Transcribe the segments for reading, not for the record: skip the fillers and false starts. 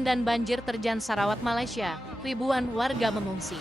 bencana dan banjir terjang Sarawak, Malaysia. Ribuan warga mengungsi.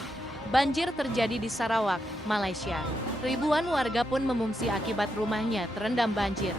Banjir terjadi di Sarawak, Malaysia. Ribuan warga pun mengungsi akibat rumahnya terendam banjir.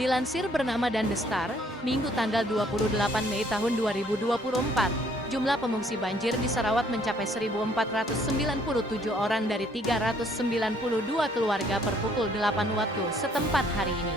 Dilansir Bernama dan The Star, Minggu tanggal 28 Mei tahun 2024, jumlah pengungsi banjir di Sarawak mencapai 1.497 orang dari 392 keluarga per pukul 8 waktu setempat hari ini.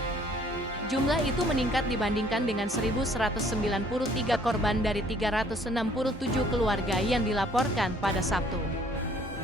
Jumlah itu meningkat dibandingkan dengan 1.193 korban dari 367 keluarga yang dilaporkan pada Sabtu.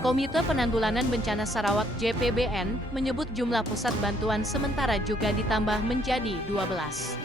Komite Penanggulangan Bencana Sarawak (JPBN) menyebut jumlah pusat bantuan sementara juga ditambah menjadi 12.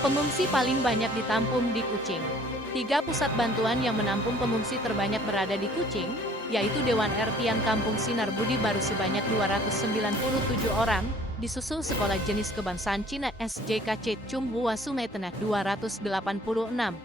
Pengungsi paling banyak ditampung di Kuching. 3 pusat bantuan yang menampung pengungsi terbanyak berada di Kuching, yaitu Dewan Ertian Kampung Sinar Budi Baru sebanyak 297 orang, disusul Sekolah Jenis Kebangsaan Cina SJKC Chunghua Sungai Tengah 286,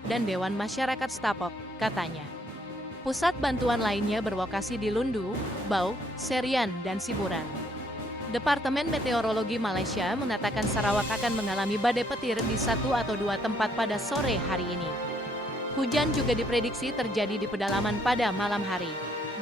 dan Dewan Masyarakat Stapok, katanya. Pusat bantuan lainnya berlokasi di Lundu, Bau, Serian, dan Siburan. Departemen Meteorologi Malaysia mengatakan Sarawak akan mengalami badai petir di 1 atau 2 tempat pada sore hari ini. Hujan juga diprediksi terjadi di pedalaman pada malam hari.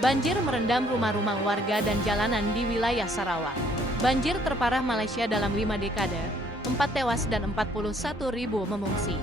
Banjir merendam rumah-rumah warga dan jalanan di wilayah Sarawak. Banjir terparah Malaysia dalam 5 dekade, 4 tewas dan 41.000 mengungsi.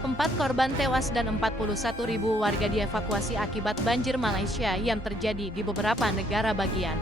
4 korban tewas dan 41.000 warga dievakuasi akibat banjir Malaysia yang terjadi di beberapa negara bagian.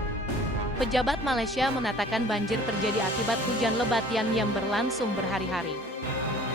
Pejabat Malaysia mengatakan banjir terjadi akibat hujan lebat yang berlangsung berhari-hari.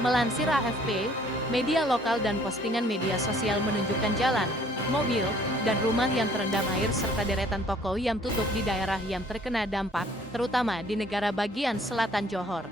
Melansir AFP, media lokal dan postingan media sosial menunjukkan jalan, mobil, dan rumah yang terendam air serta deretan toko yang tutup di daerah yang terkena dampak, terutama di negara bagian selatan Johor.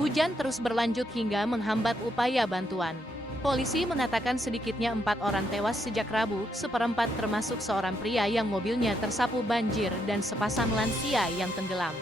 Hujan terus berlanjut hingga menghambat upaya bantuan. Polisi mengatakan sedikitnya 4 orang tewas sejak Rabu, seperempat termasuk seorang pria yang mobilnya tersapu banjir dan sepasang lansia yang tenggelam.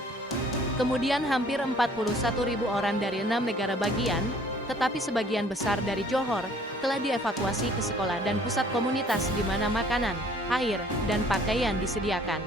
Kemudian hampir 41.000 orang dari 6 negara bagian, tetapi sebagian besar dari Johor, telah dievakuasi ke sekolah dan pusat komunitas di mana makanan, air, dan pakaian disediakan.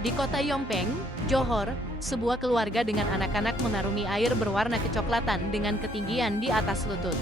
Di kota Yompeng, Johor, sebuah keluarga dengan anak-anak mengarungi air berwarna kecoklatan dengan ketinggian di atas lutut.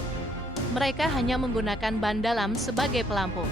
Mereka hanya menggunakan ban dalam sebagai pelampung.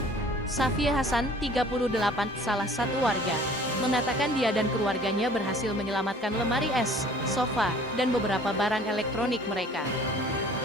Safia Hasan, 38, salah satu warga, mengatakan dia dan keluarganya berhasil menyelamatkan lemari es, sofa, dan beberapa barang elektronik mereka.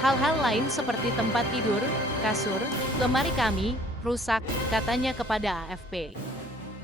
Hal-hal lain seperti tempat tidur, kasur, lemari kami, rusak, katanya kepada AFP.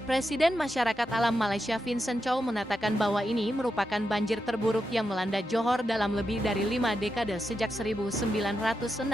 Presiden Masyarakat Alam Malaysia Vincent Chow mengatakan bahwa ini merupakan banjir terburuk yang melanda Johor dalam lebih dari 5 dekade sejak 1969.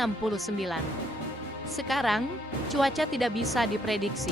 Sekarang, cuaca tidak bisa diprediksi.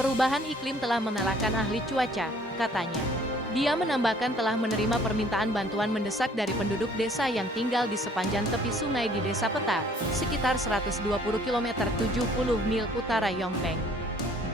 Perubahan iklim telah mengalahkan ahli cuaca, katanya. Dia menambahkan telah menerima permintaan bantuan mendesak dari penduduk desa yang tinggal di sepanjang tepi sungai di Desa Peta, sekitar 120 km 70 mil utara Yompeng.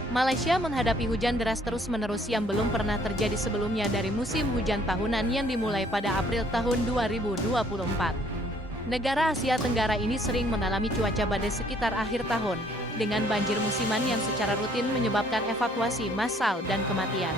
Malaysia menghadapi hujan deras terus-menerus yang belum pernah terjadi sebelumnya dari musim hujan tahunan yang dimulai pada April tahun 2024. Negara Asia Tenggara ini sering mengalami cuaca badai sekitar akhir tahun, dengan banjir musiman yang secara rutin menyebabkan evakuasi massal dan kematian.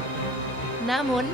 Namun,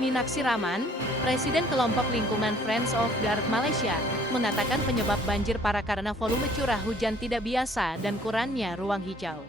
Meenakshi Rahman, Presiden Kelompok Lingkungan Friends of the Earth Malaysia, mengatakan penyebab banjir parah karena volume curah hujan tidak biasa dan kurangnya ruang hijau.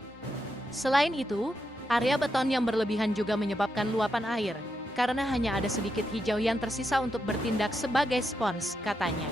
Selain itu, area beton yang berlebihan juga menyebabkan luapan air, karena hanya ada sedikit hijau yang tersisa untuk bertindak sebagai spons, katanya.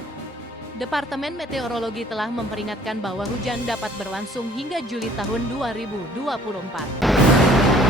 Departemen Meteorologi telah memperingatkan bahwa hujan dapat berlangsung hingga Juli tahun 2024.